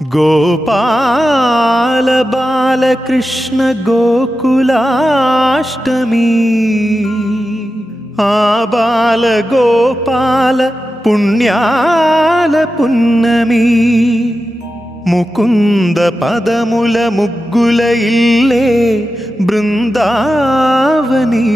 గోపాల బాలకృష్ణ గోకులాష్టమి ఆ బాల గోపాల పుణ్యాల పున్నమి ముకుంద పదముల ముగ్గుల ఇల్లే బృందావని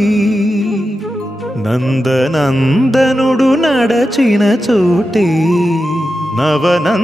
నందనందనుడు నడచిన చోటే నవనందనవని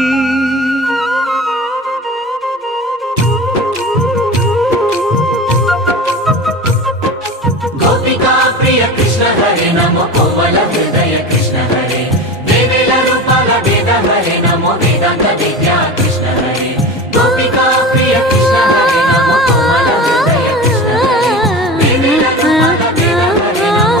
గోపికా ప్రియ కృష్ణ హరే నమో కోవల హృదయ కృష్ణ హరే దేవేల రూపాల వేద హరే నమో వేదాంత విద్యా కృష్ణ హరే గోపికా ప్రియ కృష్ణ హరే నమో కోవల హృదయ కృష్ణ హరే దేవేల రూపాల వేద హరే నమో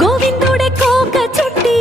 గోవిందుడే కోక చుట్టి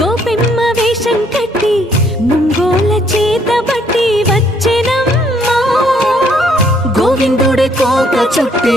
గోపెమ్మ వేషం కట్టి ముంగోల చేత బట్టి వచ్చెనమ్మా గోవిందుడే కోక చుట్టి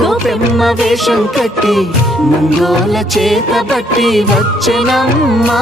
గోపెమ్మ వేషం కట్టి ముంగోల చేత బట్టి వచ్చెనమ్మా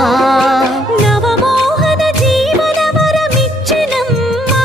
నవమోహన జీవన వరమిచ్చెనమ్మా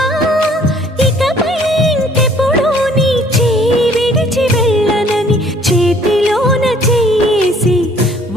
ఇకపై ఇంకెప్పుడు నీ చేయి విడిచి వెళ్ళనని చేతిలోన చేసి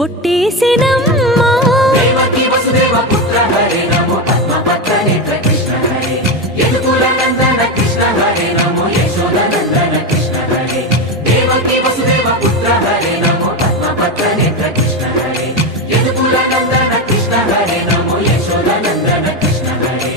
ఒట్టేసెనమ్మా దేవకీ వసుదేవ పుత్ర హరే నమో పద్మపత్ర నేత్ర కృష్ణ హరే యదుకుల నందన కృష్ణ హరే నమో యశోద నందన కృష్ణ హరే దేవకీ వసుదేవ పుత్ర హరే నమో పద్మపత్ర నేత్ర కృష్ణ హరే యదుకుల నందన కృష్ణ హరే నమో యశోద నందన కృష్ణ హరే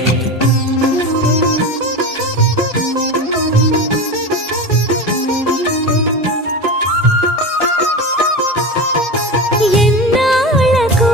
ఎన్నాళ్ళకు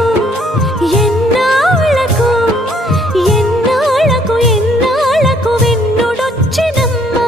ఎన్నాళ్ళకు ఎన్నాళ్ళకు ఎన్నాళ్ళకు వెన్నుడొచ్చినమ్మా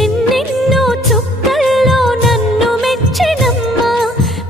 ఎన్నెన్నో చుక్కల్లో నన్ను మెచ్చినమ్మా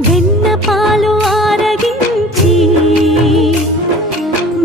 వెన్న పాలు ఆరగించి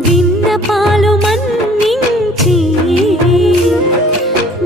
విన్న పాలు మన్నించి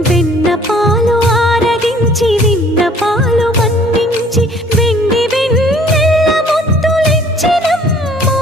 వెన్న పాలు ఆరగించి విన్న పాలు మన్నించి వెండి వెన్నెల్ల ముద్దులిచ్చినమ్మా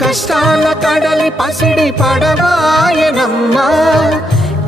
కష్టాల కడలి పసిడి పడవాయనమ్మా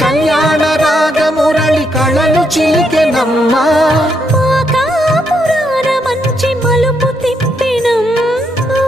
కళ్యాణ రాగ మురళి కళలు చిలికెనమ్మా మా కాపురాన మంచి మలుపు తిప్పినమ్మా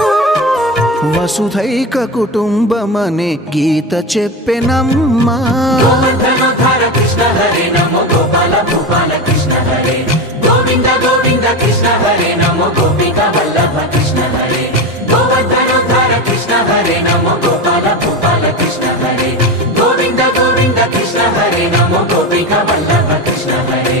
వసుధైక కుటుంబమనే గీత చెప్పెనమ్మా గోవర్ధనోద్ధార కృష్ణ హరే నమో గోపాల భూపాల కృష్ణ హరే గోవింద గోవింద కృష్ణ హరే నమో గోపికా వల్లభ కృష్ణ హరే గోవర్ధనోద్ధార కృష్ణ హరే నమో గోపాల భూపాల కృష్ణ హరే గోవింద గోవింద కృష్ణ హరే నమో గోపికా వల్లభ కృష్ణ హరే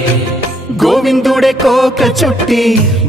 గోవిందుడే కోక చుట్టి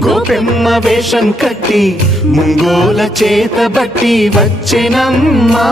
గోపెమ్మ వేషం కట్టి ముంగోల చేత బట్టి వచ్చెనమ్మా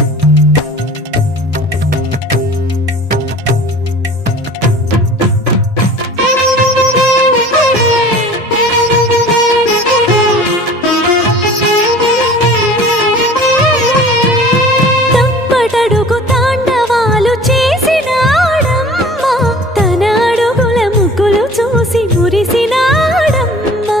తప్పటడుగు తాండవాలు చేసినాడమ్మా తన అడుగుల ముగ్గులు చూసి మురిసినాడమ్మా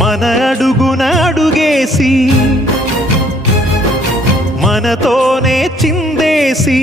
మన అడుగున అడుగేసి మనతోనే చిందేసి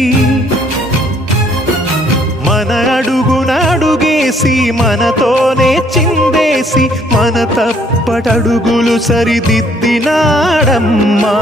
మన అడుగున అడుగేసి మనతోనే చిందేసి మన తప్పటడుగులు సరిదిద్దినాడమ్మా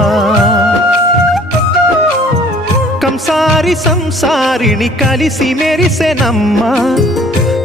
కంసారి సంసారిని కలిసి మెరిసెనమ్మా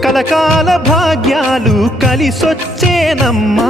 కలకాల భాగ్యాలు కలిసొచ్చేనమ్మా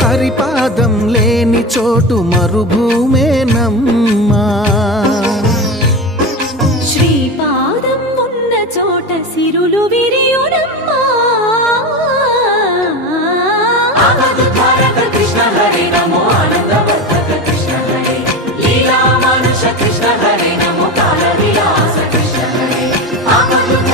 హరిపాదం లేని చోటు మరుభూమేనమ్మా